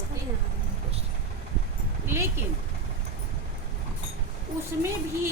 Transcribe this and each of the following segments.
होते हैं, लेकिन उसमें भी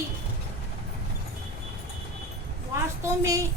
वास्तव में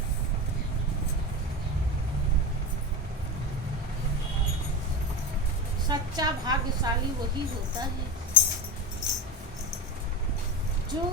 सच्चा भाग्यशाली वही होता है जो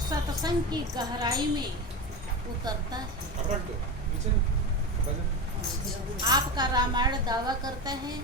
सत्संग की गहराई में उतरता है। आपका रामायण दावा करता है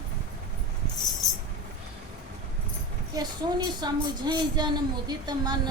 कि सुनि समुझै जन मुदित मन,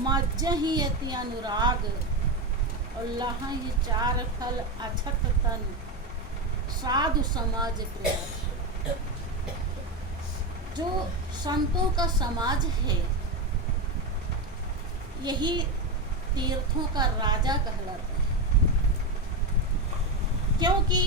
मज्जहि अति अनुराग, और लहहि चार फल अछत तन, साधु समाज प्रयाग। जो संतों का समाज है यही तीर्थों का राजा कहलाता है, क्योंकि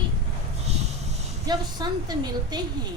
जब संत मिलते हैं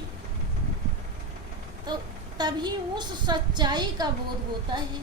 तो तभी उस सच्चाई का बोध होता है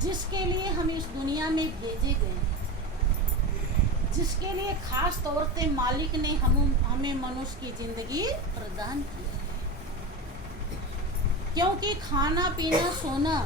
जिसके लिए हम इस दुनिया में भेजे गए हैं, जिसके लिए खास तौर से मालिक ने हमें मनुष्य की जिंदगी प्रदान की है। क्योंकि खाना पीना सोना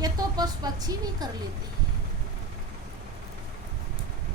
ये तो पशु पक्षी भी कर लेते हैं,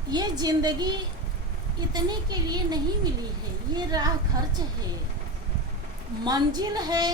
ये जिंदगी इतने के लिए नहीं मिली है, ये राह खर्च है, मंजिल है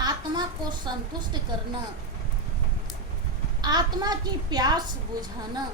आत्मा को संतुष्ट करना, आत्मा की प्यास बुझाना,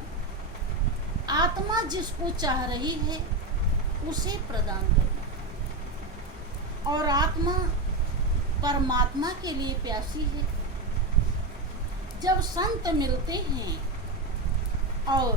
आत्मा जिसको चाह रही है उसे प्रदान करना, और आत्मा परमात्मा के लिए प्यासी है। जब संत मिलते हैं और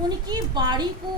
उनकी बाणी को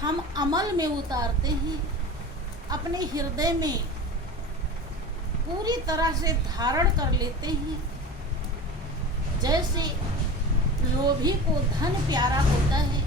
हम अमल में उतारते हैं, अपने हृदय में पूरी तरह से धारण कर लेते हैं, जैसे लोभी को धन प्यारा होता है,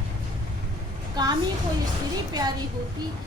कामी को स्त्री प्यारी होती है,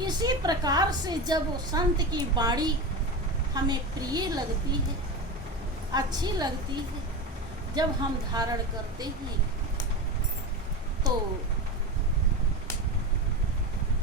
इसी प्रकार से जब वो संत की बाणी हमें प्रिय लगती है, अच्छी लगती है, जब हम धारण करते हैं तो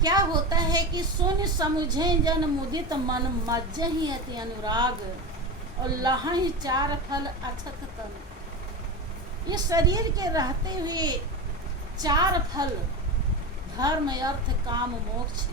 क्या होता है कि सुन समुझे जन मुदित मन, मज्जहि अति अनुराग, और लहहि चार फल अछत तन। इस शरीर के रहते हुए चार फल धर्म अर्थ काम मोक्ष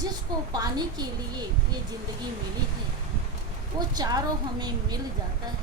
जिसको पाने के लिए ये जिंदगी मिली है वो चारों हमें मिल जाता है,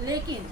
लेकिन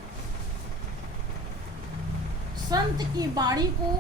संत की वाणी को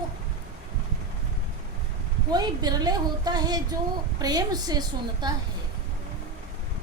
कोई बिरले होता है जो प्रेम से सुनता है,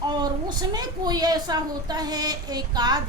और उसमें कोई ऐसा होता है एकाध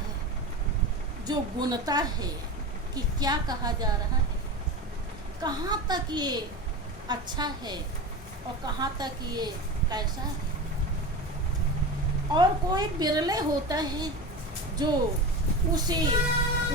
जो गुनता है कि क्या कहा जा रहा है, कहाँ तक ये अच्छा है और कहाँ तक ये कैसा है। और कोई बिरले होता है जो उसे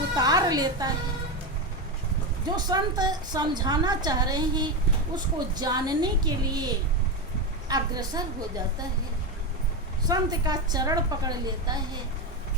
उतार लेता है, जो संत समझाना चाह रहे हैं उसको जानने के लिए अग्रसर हो जाता है, संत का चरण पकड़ लेता है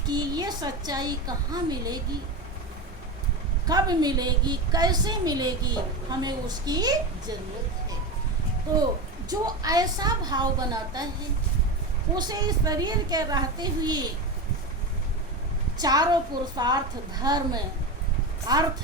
कि ये सच्चाई कहाँ मिलेगी, कब मिलेगी, कैसे मिलेगी, हमें उसकी जरूरत है। तो जो ऐसा भाव बनाता है उसे इस शरीर के रहते हुए चारों पुरुषार्थ धर्म अर्थ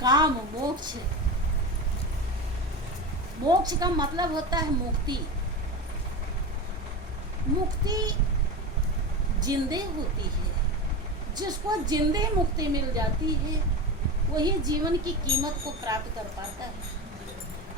काम मोक्ष, मोक्ष का मतलब होता है मुक्ति। मुक्ति जिंदे होती है, जिसको जिंदे मुक्ति मिल जाती है वही जीवन की कीमत को प्राप्त कर पाता है।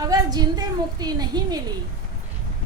अगर जिंदे मुक्ति नहीं मिली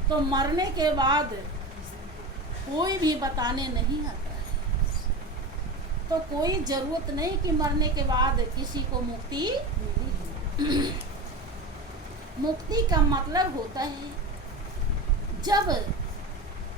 तो मरने के बाद कोई भी बताने नहीं आता है, तो कोई जरूरत नहीं कि मरने के बाद किसी को मुक्ति मिली। मुक्ति का मतलब होता है जब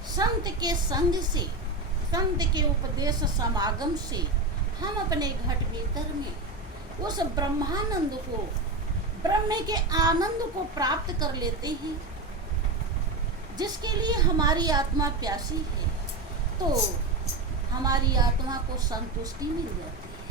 संत के संग से, संत के उपदेश समागम से हम अपने घट भीतर में उस ब्रह्मानंद को, ब्रह्म के आनंद को प्राप्त कर लेते हैं, जिसके लिए हमारी आत्मा प्यासी है, तो हमारी आत्मा को संतुष्टि मिल जाती है।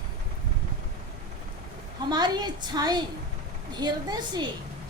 हमारी इच्छाएं हृदय से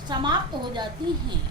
समाप्त हो जाती हैं,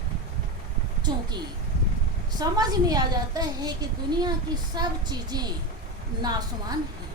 क्योंकि समझ में आ जाता है कि दुनिया की सब चीज़ें नाशवान हैं,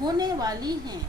होने वाली हैं,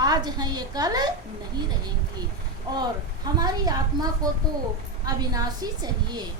आज हैं ये कल नहीं रहेंगी। और हमारी आत्मा को तो अविनाशी चाहिए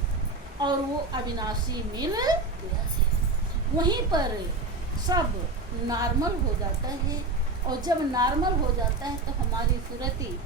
और वो अविनाशी मिल गया है। वहीं पर सब नॉर्मल हो जाता है, और जब नॉर्मल हो जाता है तो हमारी सुरति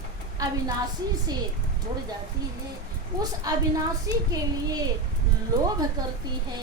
अविनाशी से जुड़ जाती है। उस अविनाशी के लिए लोभ करती है,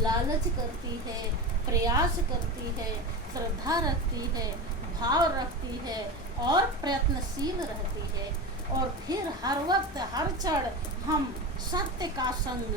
लालच करती है, प्रयास करती है, श्रद्धा रखती है, भाव रखती है और प्रयत्नशील रहती है। और फिर हर वक्त हर क्षण हम सत्य का संग,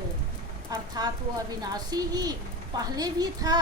अर्थात वो अविनाशी ही पहले भी था,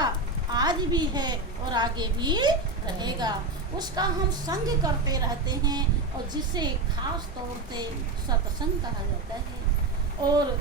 आज भी है और आगे भी रहेगा, उसका हम संग करते रहते हैं, और जिसे खास तौर से सत्संग कहा जाता है। और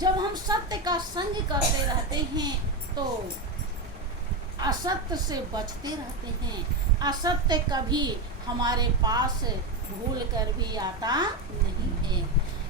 जब हम सत्य का संग करते रहते हैं तो असत्य से बचते रहते हैं। असत्य कभी हमारे पास भूल कर भी आता नहीं है,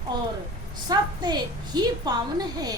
और सत्य ही पावन है,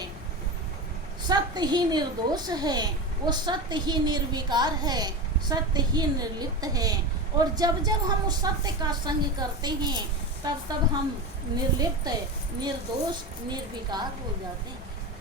सत्य ही निर्दोष है, वो सत्य ही निर्विकार है, सत्य ही निर्लिप्त है। और जब जब हम उस सत्य का संग करते हैं तब तब हम निर्लिप्त, निर्दोष, निर्विकार हो जाते हैं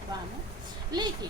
बानो। लेकिन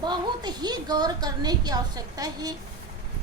बहुत ही गौर करने की आवश्यकता है।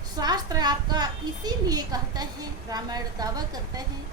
शास्त्र आपका इसीलिए कहता है, रामायण दावा करता है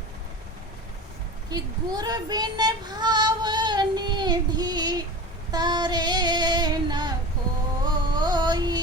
कि गुरु बिन भाव निधि तारे न कोई,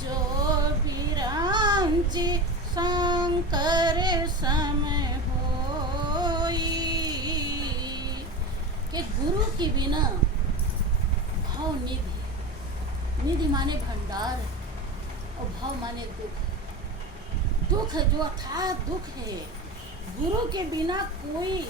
जो बिरांच शंकर सम होई। कि गुरु के बिना भाव निधि, निधि माने भंडार और भाव माने दुख, दुख जो अर्थात दुख है, गुरु के बिना कोई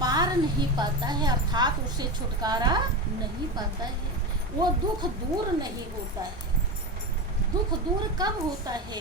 पार नहीं पाता है, अर्थात उससे छुटकारा नहीं पाता है, वो दुख दूर नहीं होता है। दुख दूर कब होता है?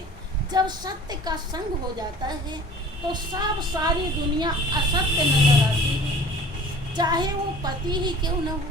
जब सत्य का संग हो जाता है तो सब सारी दुनिया असत्य नजर आती है, चाहे वो पति ही क्यों न हो,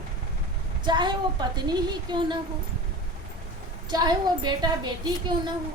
चाहे वो पत्नी ही क्यों न हो, चाहे वो बेटा बेटी क्यों न हो,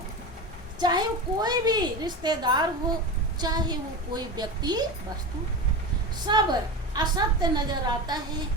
चाहे वो कोई भी रिश्तेदार हो, चाहे वो कोई व्यक्ति वस्तु, सब असत्य नजर आता है।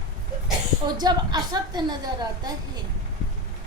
और जब असत्य नजर आता है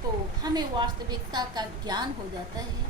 तो हमें वास्तविकता का ज्ञान हो जाता है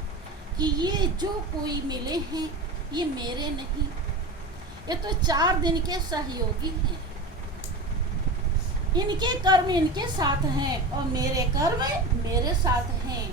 कि ये जो कोई मिले हैं ये मेरे नहीं, ये तो 4 दिन के सहयोगी हैं, इनके कर्म इनके साथ हैं और मेरे कर्म मेरे साथ हैं।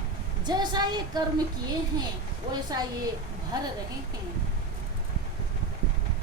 जैसा ये कर्म किए हैं वैसा ये भर रहे हैं।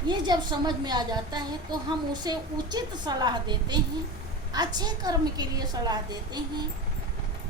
ये जब समझ में आ जाता है तो हम उसे उचित सलाह देते हैं, अच्छे कर्म के लिए सलाह देते हैं,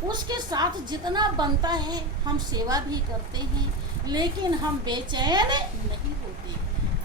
उसके साथ जितना बनता है हम सेवा भी करते हैं, लेकिन हम बेचैन नहीं होते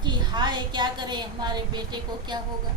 कि हाय क्या करें, हमारे बेटे को क्या होगा,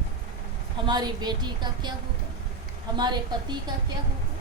हमारी बेटी का क्या होगा, हमारे पति का क्या होगा।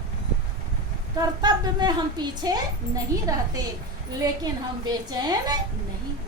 कर्तव्य में हम पीछे नहीं रहते, लेकिन हम बेचैन नहीं होते।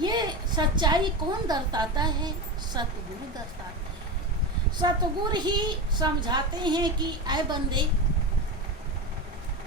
ये सच्चाई कौन दर्शाता है? सतगुरु दर्शाता है। सतगुरु ही समझाते हैं कि ऐ बंदे,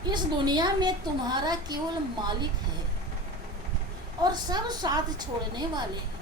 इस दुनिया में तुम्हारा केवल मालिक है और सब साथ छोड़ने वाले हैं,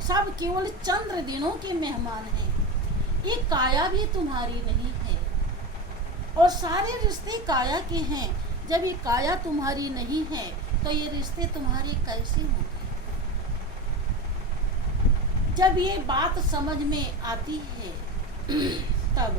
सब केवल चंद्र दिनों के मेहमान हैं। ये काया भी तुम्हारी नहीं है और सारे रिश्ते काया के हैं। जब ये काया तुम्हारी नहीं है तो ये रिश्ते तुम्हारे कैसे होंगे? जब ये बात समझ में आती है तब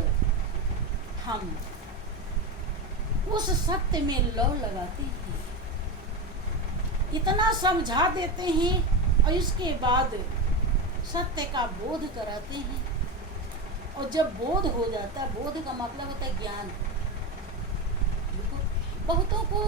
हम उस सत्य में लौ लगाते हैं, इतना समझा देते हैं और इसके बाद सत्य का बोध कराते हैं। और जब बोध हो जाता है, बोध का मतलब होता है ज्ञान। बहुतों को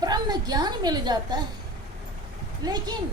ब्रह्म ज्ञान मिल जाता है, लेकिन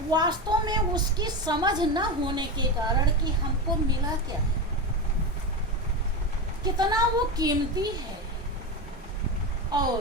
वास्तव में उसकी समझ न होने के कारण कि हमको मिला क्या है, कितना वो कीमती है और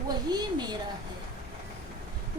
वही मेरा है।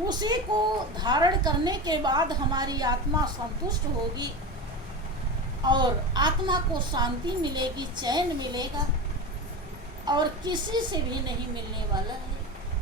उसी को धारण करने के बाद हमारी आत्मा संतुष्ट होगी और आत्मा को शांति मिलेगी, चैन मिलेगा और किसी से भी नहीं मिलने वाला है।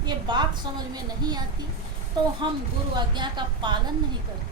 ये बात समझ में नहीं आती तो हम गुरु आज्ञा का पालन नहीं करते।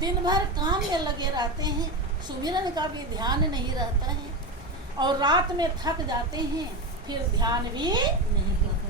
दिन भर काम में लगे रहते हैं, सुमिरन का भी ध्यान नहीं रहता है और रात में थक जाते हैं, फिर ध्यान भी नहीं करते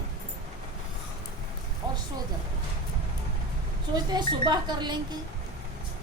और सो जाते हैं। सोचते हैं सुबह कर लेंगे,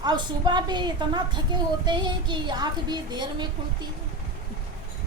अब सुबह भी इतना थके होते हैं कि आँख भी देर में खुलती है।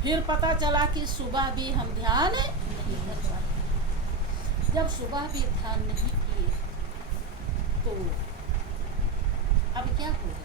फिर पता चला कि सुबह भी हम ध्यान नहीं कर पाते। जब सुबह भी ध्यान नहीं किए तो अब क्या होगा?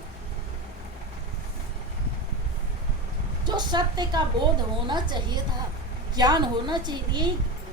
जो सत्य का बोध होना चाहिए था, ज्ञान होना चाहिए,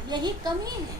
यही कमी है।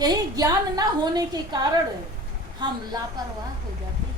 यही ज्ञान न होने के कारण हम लापरवाह हो जाते हैं।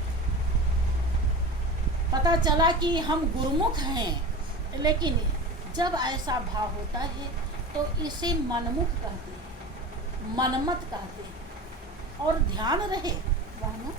पता चला कि हम गुरुमुख हैं, लेकिन जब ऐसा भाव होता है तो इसे मनमुख कहते हैं, मनमत कहते हैं। और ध्यान रहे वहाँ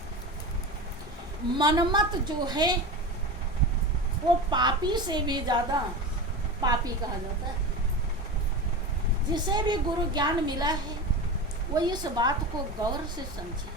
मनमत जो है वो पापी से भी ज्यादा पापी कहा जाता है। जिसे भी गुरु ज्ञान मिला है वो इस बात को गौर से समझे।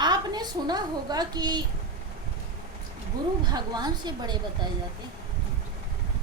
आपने सुना होगा कि गुरु भगवान से बड़े बताए जाते हैं,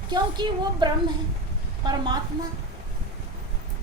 क्योंकि वो ब्रह्म है, परमात्मा,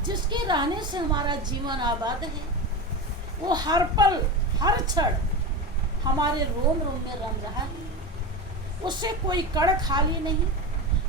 जिसके रहने से हमारा जीवन आबाद है। वो हर पल हर क्षण हमारे रोम रोम में रम रहा है, उससे कोई कण खाली नहीं।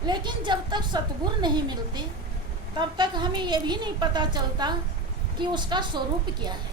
लेकिन जब तक सतगुरु नहीं मिलते तब तक हमें ये भी नहीं पता चलता कि उसका स्वरूप क्या है।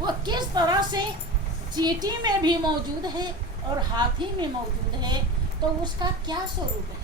वो किस तरह से चींटी में भी मौजूद है और हाथी में मौजूद है, तो उसका क्या स्वरूप है।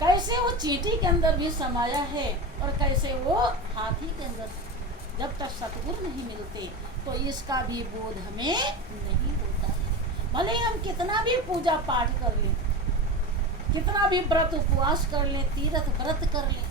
कैसे वो चींटी के अंदर भी समाया है और कैसे वो हाथी के अंदर। जब तक सतगुरु नहीं मिलते तो इसका भी बोध हमें नहीं होता है। भले हम कितना भी पूजा पाठ कर लें, कितना भी व्रत उपवास कर लें, तीर्थ व्रत कर लें,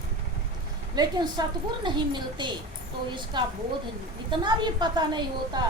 लेकिन सतगुरु नहीं मिलते तो इसका बोध इतना भी पता नहीं होता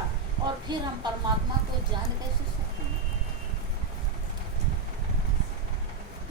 और फिर हम परमात्मा को जान कैसे सकते हैं।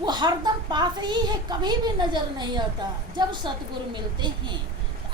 वो हरदम पास ही है, कभी भी नजर नहीं आता। जब सतगुरु मिलते हैं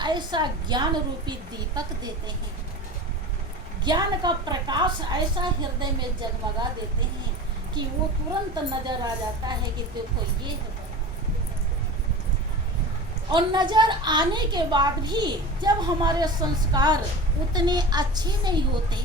ऐसा ज्ञान रूपी दीपक देते हैं, ज्ञान का प्रकाश ऐसा हृदय में जगमगा देते हैं कि वो तुरंत नजर आ जाता है कि देखो ये है। और नजर आने के बाद भी जब हमारे संस्कार उतने अच्छे नहीं होते,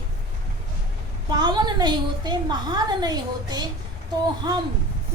पावन नहीं होते, महान नहीं होते, तो हम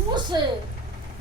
उस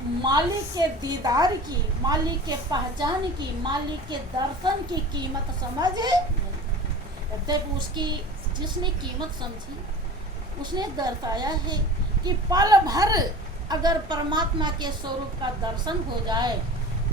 मालिक के दीदार की, मालिक के पहचान की, मालिक के दर्शन की कीमत समझ जब उसकी जिसने कीमत समझी उसने दर्शाया है कि पल भर अगर परमात्मा के स्वरूप का दर्शन हो जाए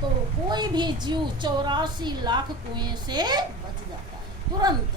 तो कोई भी जीव 84 लाख कुएं से बच जाता है तुरंत।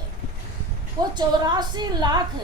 वो 84 लाख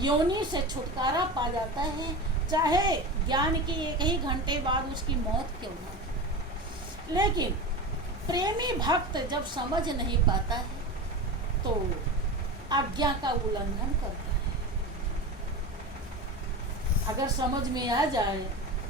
योनि से छुटकारा पा जाता है, चाहे ज्ञान के एक ही घंटे बाद उसकी मौत क्यों ना। लेकिन प्रेमी भक्त जब समझ नहीं पाता है तो आज्ञा का उल्लंघन करता है। अगर समझ में आ जाए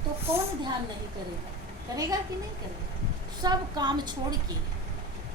तो कौन ध्यान नहीं करेगा, करेगा कि नहीं करेगा। सब काम छोड़ के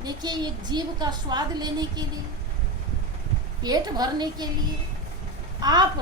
देखिए, एक जीव का स्वाद लेने के लिए, पेट भरने के लिए आप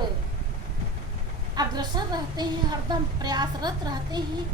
अग्रसर रहते हैं, हरदम प्रयासरत रहते हैं,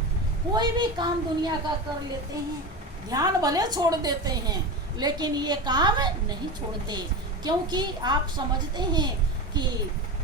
कोई भी काम दुनिया का कर लेते हैं, ध्यान भले छोड़ देते हैं लेकिन ये काम नहीं छोड़ते, क्योंकि आप समझते हैं कि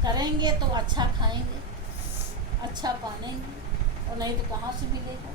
करेंगे तो अच्छा खाएंगे, अच्छा पालेंगे और नहीं तो कहाँ से मिलेगा।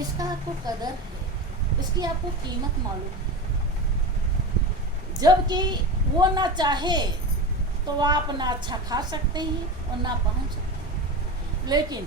इसका आपको कदर है, इसकी आपको कीमत मालूम है। जबकि वो ना चाहे तो आप ना अच्छा खा सकते हैं और ना पहन सकते हैं। लेकिन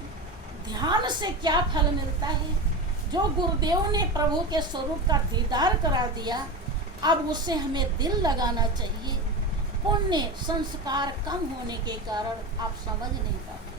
ध्यान से क्या फल मिलता है, जो गुरुदेव ने प्रभु के स्वरूप का दीदार करा दिया, अब उससे हमें दिल लगाना चाहिए। पुण्य संस्कार कम होने के कारण आप समझ नहीं पाते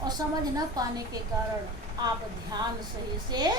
और समझ न पाने के कारण आप ध्यान सही से,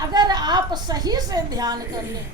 अगर आप सही से ध्यान कर लें,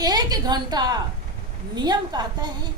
1 घंटा नियम कहता है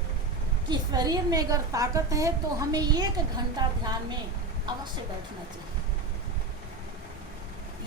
कि शरीर में अगर ताकत है तो हमें 1 घंटा ध्यान में अवश्य बैठना चाहिए।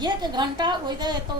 1 घंटा वैसे तो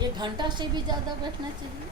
1 घंटा से भी ज़्यादा बैठना चाहिए,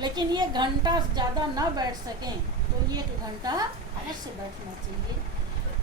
लेकिन 1 घंटा ज़्यादा ना बैठ सकें तो 1 घंटा अवश्य बैठना चाहिए।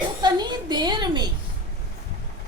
उतनी देर में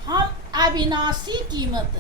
हम अविनाशी कीमत,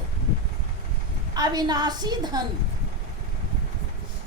अविनाशी धन,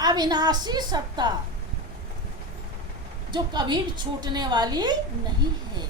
अविनाशी सत्ता जो कभी छूटने वाली नहीं है,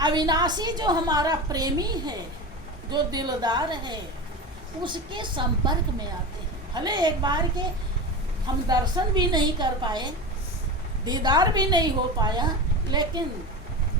अविनाशी जो हमारा प्रेमी है, जो दिलदार है, उसके संपर्क में आते हैं। भले एक बार के हम दर्शन भी नहीं कर पाए, दीदार भी नहीं हो पाया, लेकिन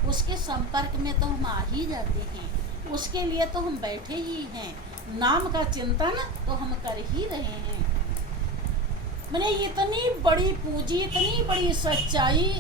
उसके संपर्क में तो हम आ ही जाते हैं। उसके लिए तो हम बैठे ही हैं, नाम का चिंतन तो हम कर ही रहे हैं। मैंने इतनी बड़ी पूंजी, इतनी बड़ी सच्चाई,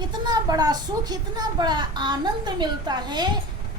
इतना बड़ा सुख, इतना बड़ा आनंद मिलता है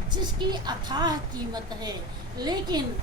जिसकी अथाह कीमत है, लेकिन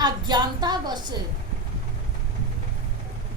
अज्ञानता बस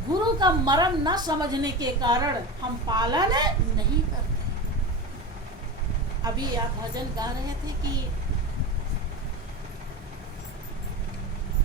गुरु का मर्म न समझने के कारण हम पालन नहीं करते। अभी आप भजन गा रहे थे कि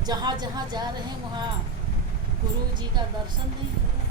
जहाँ जहाँ जा रहे हैं वहाँ गुरु जी का दर्शन नहीं हो रहा है,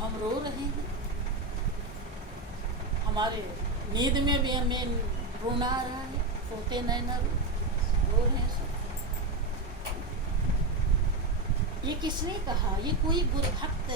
हम रो रहे हैं। हमारे नींद में भी हमें रोना आ रहा है, सोते नैना रो रहे हैं सब। ये किसने कहा? ये कोई गुरुभक्त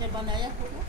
ने बनाया होगा,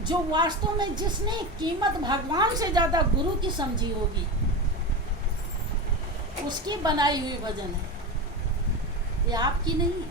जो वास्तव में जिसने कीमत भगवान से ज्यादा गुरु की समझी होगी, उसकी बनाई हुई भजन है, ये आपकी नहीं।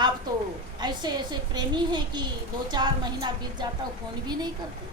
आप तो ऐसे ऐसे प्रेमी हैं कि 2-4 महीना बीत जाता, फोन भी नहीं करते,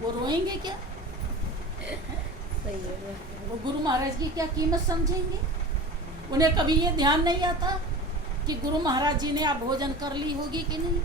वो रोएंगे क्या? सही है। वो गुरु महाराज की क्या कीमत समझेंगे? उन्हें कभी ये ध्यान नहीं आता कि गुरु महाराज जी ने आप भोजन कर ली होगी कि नहीं,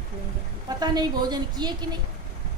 पता नहीं भोजन किए कि नहीं।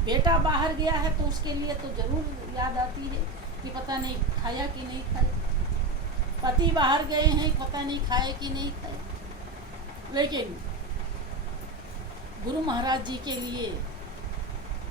बेटा बाहर गया है तो उसके लिए तो जरूर याद आती है कि पता नहीं खाया कि नहीं खाया। पति बाहर गए हैं, पता नहीं खाए कि नहीं खाए। लेकिन गुरु महाराज जी के लिए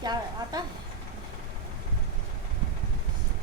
क्या आता है?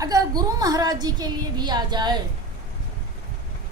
अगर गुरु महाराज जी के लिए भी आ जाए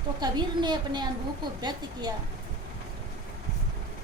तो कबीर ने अपने अनुभव को व्यक्त किया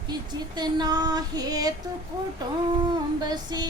कि जितना हेतु कुटुंब से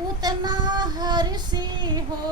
उतना हर से हो,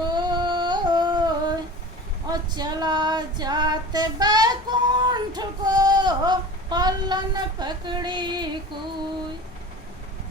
और चला जाते बैकुंठ को पलन पकड़े कोई।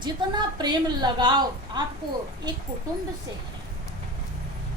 जितना प्रेम लगाव आपको एक कुटुंब से है,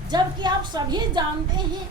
जबकि आप सभी जानते हैं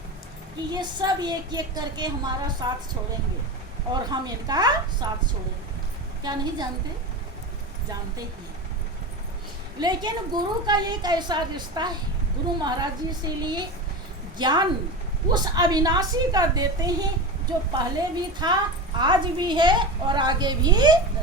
कि ये सब एक एक करके हमारा साथ छोड़ेंगे और हम इनका साथ छोड़ेंगे। क्या नहीं जानते? जानते ही। लेकिन गुरु का एक ऐसा रिश्ता है, गुरु महाराज जी से लिए ज्ञान उस अविनाशी का देते हैं जो पहले भी था, आज भी है और आगे भी रहेगा।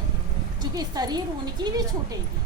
क्योंकि शरीर उनकी भी छूटेगी,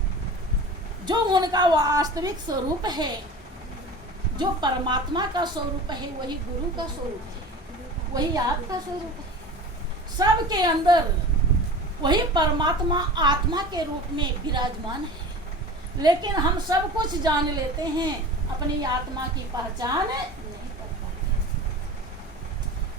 जो उनका वास्तविक स्वरूप है, जो परमात्मा का स्वरूप है, वही गुरु का स्वरूप है, वही आपका स्वरूप है। सबके अंदर वही परमात्मा आत्मा के रूप में विराजमान है, लेकिन हम सब कुछ जान लेते हैं, अपनी आत्मा की पहचान नहीं कर पाते।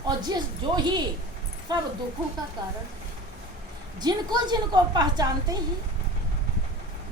और जो ही सब दुखों का कारण, जिनको जिनको पहचानते हैं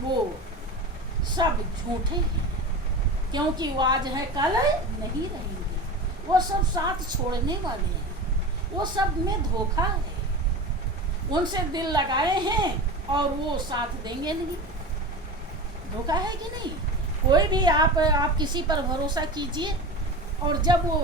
वो सब झूठे हैं, क्योंकि वो आज है कल नहीं रहेंगे। वो सब साथ छोड़ने वाले हैं, वो सब में धोखा है। उनसे दिल लगाए हैं और वो साथ देंगे नहीं। धोखा है कि नहीं? कोई भी आप किसी पर भरोसा कीजिए और जब वो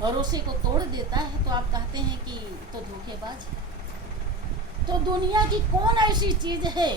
भरोसे को तोड़ देता है तो आप कहते हैं कि तो धोखेबाज है। तो दुनिया की कौन ऐसी चीज है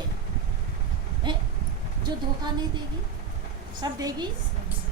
जो धोखा नहीं देगी? सब देगी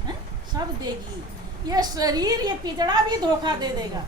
है? सब देगी। ये शरीर, ये पिंजड़ा भी धोखा दे देगा।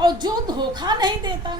और जो धोखा नहीं देता,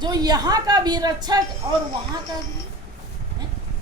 जो यहाँ का भी रक्षक और वहाँ का भी,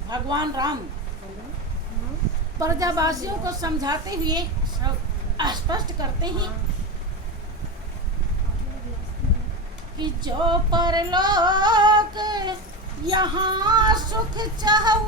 भगवान राम प्रजावासियों को समझाते हुए स्पष्ट करते हैं कि जो परलोक यहाँ सुख चाहू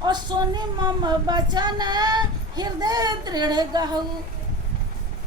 और सोने मम बचन हृदय दृढ़ गहू।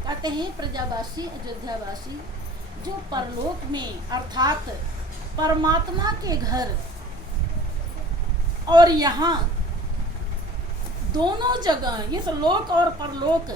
कहते हैं प्रजावासी, अयोध्यावासी, जो परलोक में अर्थात परमात्मा के घर और यहाँ दोनों जगह, इस लोक और परलोक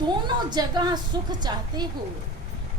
दोनों जगह सुख चाहते हो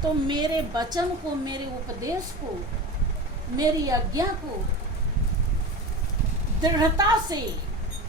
तो मेरे वचन को, मेरे उपदेश को, मेरी आज्ञा को दृढ़ता से,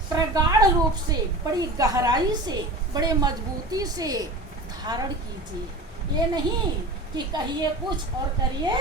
प्रगाढ़ रूप से, बड़ी गहराई से, बड़े मजबूती से धारण कीजिए। ये नहीं कि कहिए कुछ और करिए,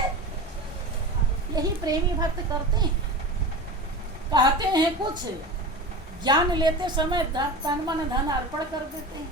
यही प्रेमी भक्त करते हैं। कहते हैं कुछ, ज्ञान लेते समय तन मन धन अर्पण कर देते हैं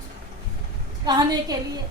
कहने के लिए,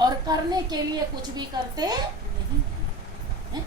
और करने के लिए कुछ भी करते नहीं हैं।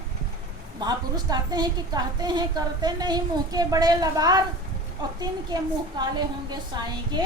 महापुरुष कहते हैं कि कहते हैं करते नहीं, मुंह के बड़े लबार और तिन के मुंह काले होंगे साईं के।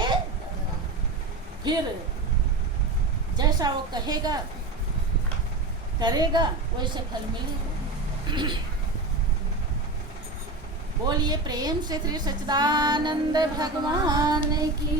फिर जैसा वो कहेगा करेगा वैसे फल मिलेगा। बोलिए प्रेम से श्री सच्चिदानंद भगवान की,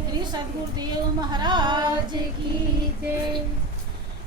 श्री सद्गुरुदेव महाराज की जय।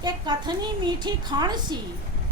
के कथनी मीठी खाण सी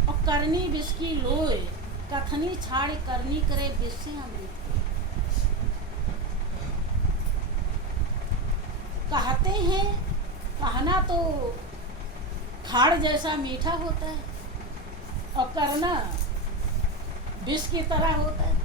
और करनी विष की लोय, कथनी छाड़ करनी करे विष से अमृत। कहते हैं कहना तो खाड़ जैसा मीठा होता है और करना विष की तरह होता है,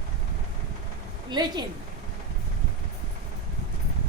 लेकिन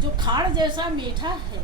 जो खाड़ जैसा मीठा है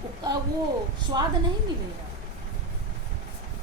उसका वो स्वाद नहीं मिलेगा।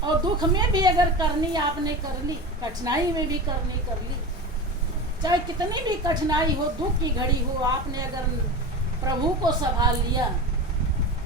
और दुख में भी अगर करनी आपने कर ली, कठिनाई में भी करनी कर ली, चाहे कितनी भी कठिनाई हो, दुख की घड़ी हो, आपने अगर प्रभु को संभाल लिया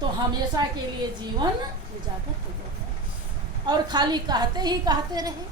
तो हमेशा के लिए जीवन उजागर हो जाता है। और खाली कहते ही कहते रहे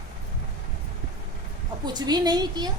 और कुछ भी नहीं किया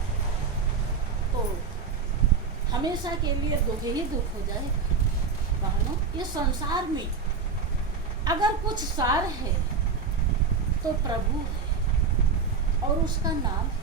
तो हमेशा के लिए दुख ही दुख हो जाएगा। बहनों, ये संसार में अगर कुछ सार है तो प्रभु है और उसका नाम है।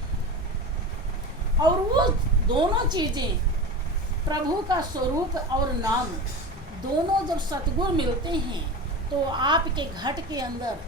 और वो दोनों चीजें, प्रभु का स्वरूप और नाम, दोनों जब सतगुरु मिलते हैं तो आपके घट के अंदर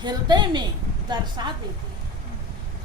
हृदय में दर्शा देते हैं।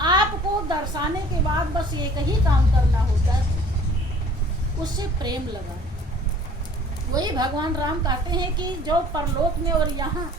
आपको दर्शाने के बाद बस एक ही काम करना होता है, उससे प्रेम लगा। वही भगवान राम कहते हैं कि जो परलोक में और यहाँ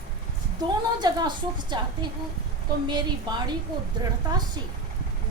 दोनों जगह सुख चाहते हो तो मेरी वाणी को दृढ़ता से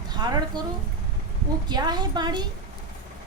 धारण करो। वो क्या है वाणी?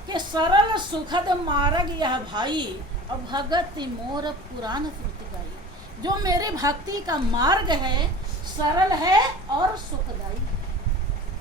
के सरल सुखद मार्ग यह भाई और भगत मोर पुराण श्रुति गाई। जो मेरे भक्ति का मार्ग है सरल है और सुखदायी।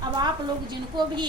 अब आप लोग जिनको भी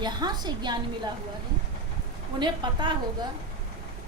यहाँ से ज्ञान मिला हुआ है उन्हें पता होगा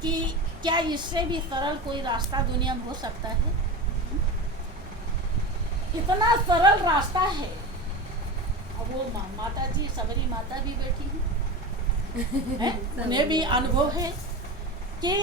कि क्या इससे भी सरल कोई रास्ता दुनिया में हो सकता है? इतना सरल रास्ता है। अब वो माता जी, सबरी माता भी बैठी हैं, उन्हें भी अनुभव है कि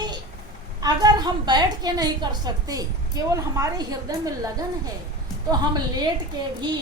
अगर हम बैठ के नहीं कर सकते, केवल हमारे हृदय में लगन है, तो हम लेट के भी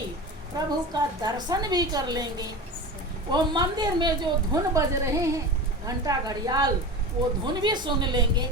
प्रभु का दर्शन भी कर लेंगे। वो मंदिर में जो धुन बज रहे हैं, घंटा घड़ियाल, वो धुन भी सुन लेंगे।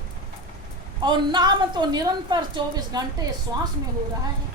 और नाम तो निरंतर 24 घंटे श्वास में हो रहा है,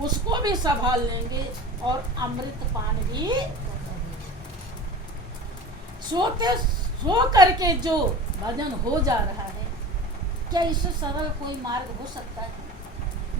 उसको भी संभाल लेंगे और अमृत पान भी। सोते सो करके जो भजन हो जा रहा है, क्या इससे सरल कोई मार्ग हो सकता है?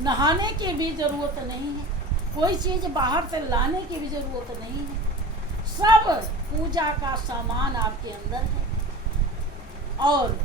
नहाने की भी जरूरत नहीं है, कोई चीज बाहर से लाने की भी जरूरत नहीं है। सब पूजा का सामान आपके अंदर है और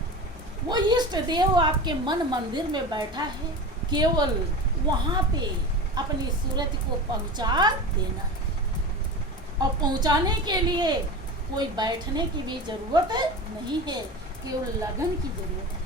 वो इष्ट देव आपके मन मंदिर में बैठा है। केवल वहाँ पे अपनी सूरत को पहुँचा देना है और पहुँचाने के लिए कोई बैठने की भी जरूरत नहीं है, केवल लगन की जरूरत है।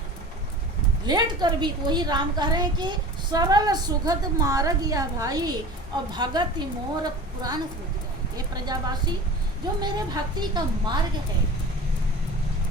लेट कर भी वही राम कह रहे हैं कि सरल सुखद मार्ग या भाई और भगत मोर पुराण फूट गए। ये प्रजावासी, जो मेरे भक्ति का मार्ग है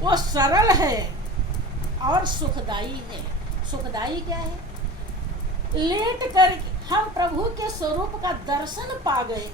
वो सरल है और सुखदाई है। सुखदाई क्या है? लेट कर हम प्रभु के स्वरूप का दर्शन पा गए,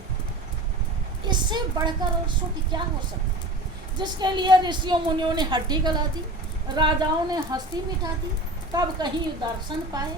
इससे बढ़कर और सुख क्या हो सकता? जिसके लिए ऋषियों मुनियों ने हड्डी गला दी, राजाओं ने हस्ती मिटा दी, तब कहीं दर्शन पाए।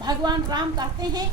भगवान राम कहते हैं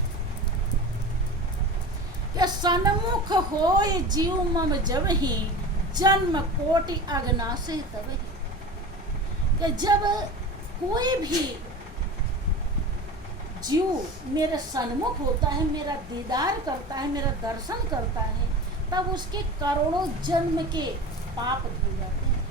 कि सन्मुख होय जीव मम जब ही जन्म कोटि अगनासे तब ही। कि जब कोई भी जीव मेरे सन्मुख होता है, मेरा दीदार करता है, मेरा दर्शन करता है, तब उसके करोड़ों जन्म के पाप धुल जाते हैं।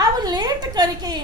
अब लेट करके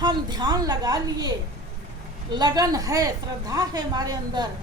हम ध्यान लगा लिए, लगन है, श्रद्धा है हमारे अंदर,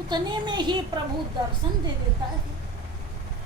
उतने में ही प्रभु दर्शन दे देता है।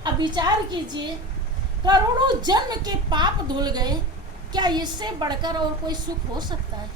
अब विचार कीजिए, करोड़ों जन्म के पाप धुल गए, क्या इससे बढ़कर और कोई सुख हो सकता है?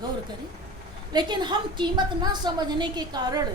गौर करें। लेकिन हम कीमत ना समझने के कारण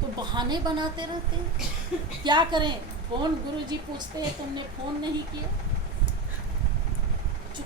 तो बहाने बनाते रहते हैं। क्या करें? फोन गुरुजी पूछते हैं तुमने फोन नहीं किया।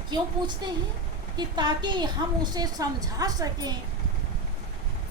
क्यों पूछते हैं? कि ताकि हम उसे समझा सकें,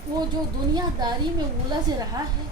वो जो दुनियादारी में उलझ रहा है,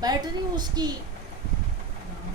बैटरी उसकी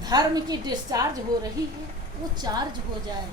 धर्म की डिस्चार्ज हो रही है, वो चार्ज हो जाए।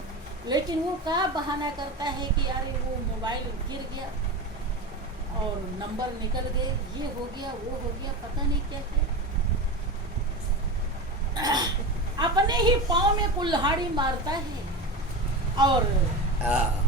लेकिन वो क्या बहाना करता है कि यार वो मोबाइल गिर गया और नंबर निकल गए, ये हो गया, वो हो गया, पता नहीं क्या क्या। अपने ही पाँव में कुल्हाड़ी मारता है। और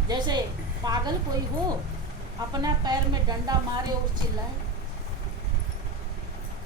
जैसे पागल कोई हो, अपना पैर में डंडा मारे और चिल्लाए,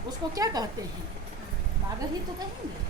उसको क्या कहते हैं? पागल ही तो कहेंगे।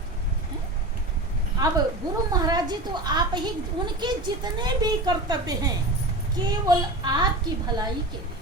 अब गुरु महाराज जी तो आप ही, उनके जितने भी कर्तव्य हैं केवल आपकी भलाई के लिए,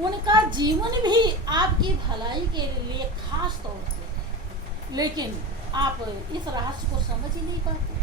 उनका जीवन भी आपकी भलाई के लिए खास तौर से। लेकिन आप इस रहस्य को समझ ही नहीं पाते।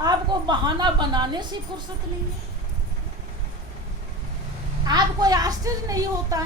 आपको बहाना बनाने से फुर्सत नहीं है। आपको आश्चर्य नहीं होता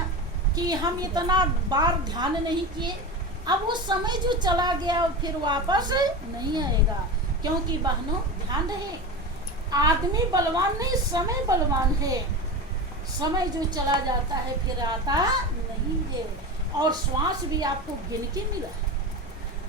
कि हम इतना बार ध्यान नहीं किए। अब वो समय जो चला गया फिर वापस नहीं आएगा। क्योंकि बहनों ध्यान रहे, आदमी बलवान नहीं, समय बलवान है। समय जो चला जाता है फिर आता नहीं है। और श्वास भी आपको गिन के मिला है।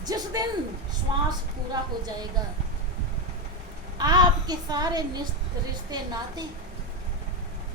जिस दिन श्वास पूरा हो जाएगा, आपके सारे रिश्ते नाते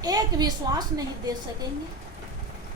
एक भी श्वास नहीं दे सकेंगे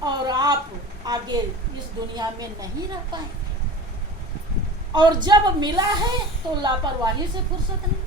और आप आगे इस दुनिया में नहीं रह पाएंगे। और जब मिला है तो लापरवाही से फुर्सत नहीं।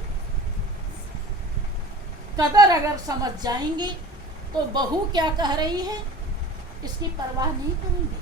कदर अगर समझ जाएंगे तो बहू क्या कह रही है इसकी परवाह नहीं करेंगे,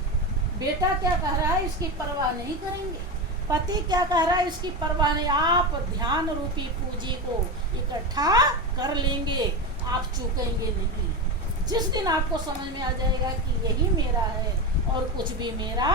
बेटा क्या कह रहा है इसकी परवाह नहीं करेंगे, पति क्या कह रहा है इसकी परवाह नहीं। आप ध्यान रूपी पूंजी को इकट्ठा कर लेंगे, आप चूकेंगे नहीं। जिस दिन आपको समझ में आ जाएगा कि यही मेरा है और कुछ भी मेरा,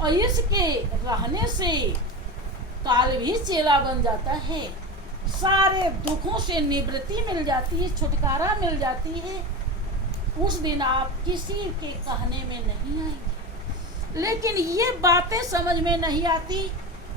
और इसके रहने से काल भी चेला बन जाता है, सारे दुखों से निवृत्ति मिल जाती है, छुटकारा मिल जाती है, उस दिन आप किसी के कहने में नहीं आएंगे। लेकिन ये बातें समझ में नहीं आती।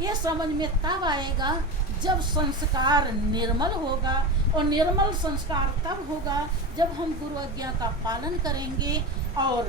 ये समझ में तब आएगा जब संस्कार निर्मल होगा, और निर्मल संस्कार तब होगा जब हम गुरु आज्ञा का पालन करेंगे। और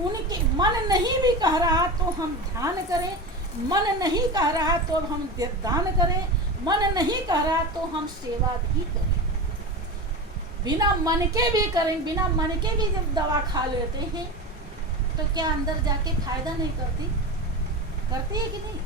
उनके मन नहीं भी कह रहा तो हम ध्यान करें, मन नहीं कह रहा तो हम दान करें, मन नहीं कह रहा तो हम सेवा भी करें। बिना मन के भी करें, बिना मन के भी जब दवा खा लेते हैं तो क्या अंदर जाके फायदा नहीं करती? करती है कि नहीं?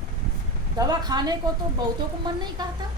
दवा खाने को तो बहुतों को मन नहीं कहता,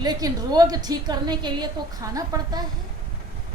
लेकिन रोग ठीक करने के लिए तो खाना पड़ता है।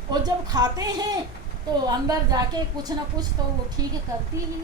और जब खाते हैं तो अंदर जाके कुछ ना कुछ तो वो ठीक करती ही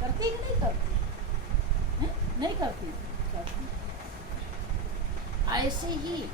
करती कि नहीं करती है? नहीं करती, करती। ऐसे ही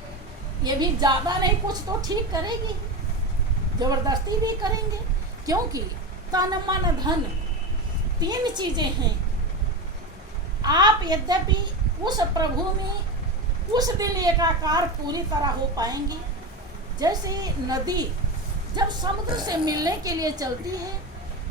ये भी ज्यादा नहीं कुछ तो ठीक करेगी, जबरदस्ती भी करेंगे। क्योंकि तन मन धन 3 चीजें हैं। आप यद्यपि उस प्रभु में उस दिन एकाकार पूरी तरह हो पाएंगी। जैसे नदी जब समुद्र से मिलने के लिए चलती है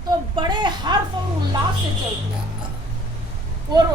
तो बड़े हर्ष और उल्लास से चलती है और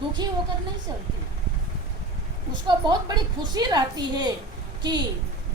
दुखी होकर नहीं चलती। उसको बहुत बड़ी खुशी रहती है कि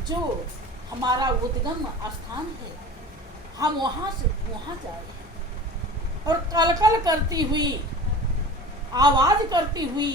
जो हमारा उद्गम स्थान है हम वहां से वहां जाए, और कलकल करती हुई आवाज करती हुई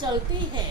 चलती है।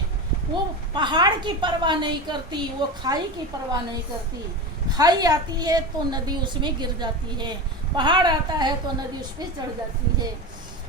वो पहाड़ की परवाह नहीं करती, वो खाई की परवाह नहीं करती। खाई आती है तो नदी उसमें गिर जाती है, पहाड़ आता है तो नदी उस पर चढ़ जाती है,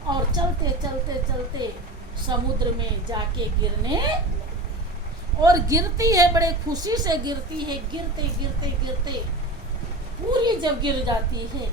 और चलते चलते चलते समुद्र में जाके गिरने, और गिरती है बड़े खुशी से गिरती है। गिरते गिरते गिरते पूरी जब गिर जाती है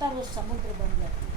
तब वो समुद्र बन जाती है,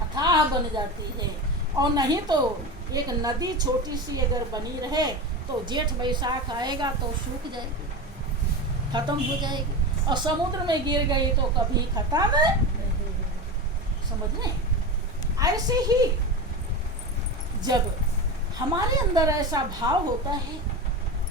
अथाह बन जाती है। और नहीं तो एक नदी छोटी सी अगर बनी रहे तो जेठ बैसाख आएगा तो सूख जाएगी, खत्म हो जाएगी, और समुद्र में गिर गई तो कभी खत्म। समझ में? ऐसे ही जब हमारे अंदर ऐसा भाव होता है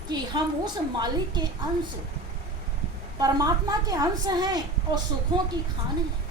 कि हम उस मालिक के अंश, परमात्मा के अंश हैं और सुखों की खान हैं,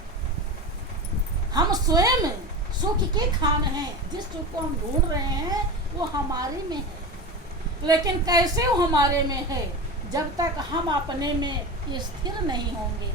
हम स्वयं सुख के खान हैं, जिस सुख को हम ढूंढ रहे हैं वो हमारे में है। लेकिन कैसे वो हमारे में है? जब तक हम अपने में स्थिर नहीं होंगे,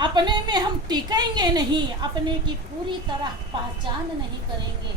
अपने में हम टिकेंगे नहीं, अपने की पूरी तरह पहचान नहीं करेंगे,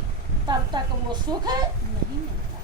तब तक वो सुख नहीं मिलता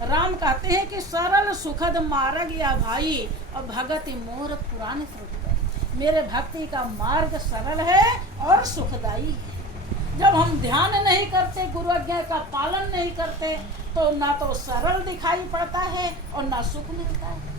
है। राम कहते हैं कि सरल सुखद मार्ग या भाई और भगत मोर पुराण श्रुत गए। मेरे भक्ति का मार्ग सरल है और सुखदाई है। जब हम ध्यान नहीं करते, गुरु आज्ञा का पालन नहीं करते, तो ना तो सरल दिखाई पड़ता है और ना सुख मिलता है।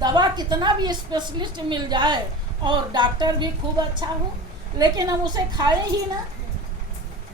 दवा कितना भी स्पेशलिस्ट मिल जाए और डॉक्टर भी खूब अच्छा हो, लेकिन हम उसे खाए ही ना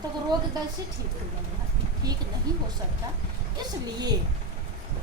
तो रोग कैसे ठीक हो जाएगा? ठीक नहीं हो सकता। इसलिए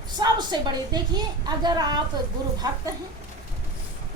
सबसे बड़े, देखिए, अगर आप गुरु भक्त हैं,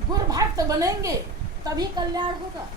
गुरु भक्त बनेंगे तभी कल्याण होगा।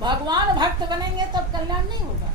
भगवान भक्त बनेंगे तब कल्याण नहीं होगा,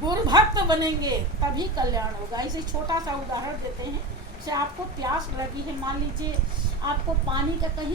गुरु भक्त बनेंगे तभी कल्याण होगा। इसे छोटा सा उदाहरण देते हैं। से आपको प्यास लगी है, मान लीजिए आपको पानी का कहीं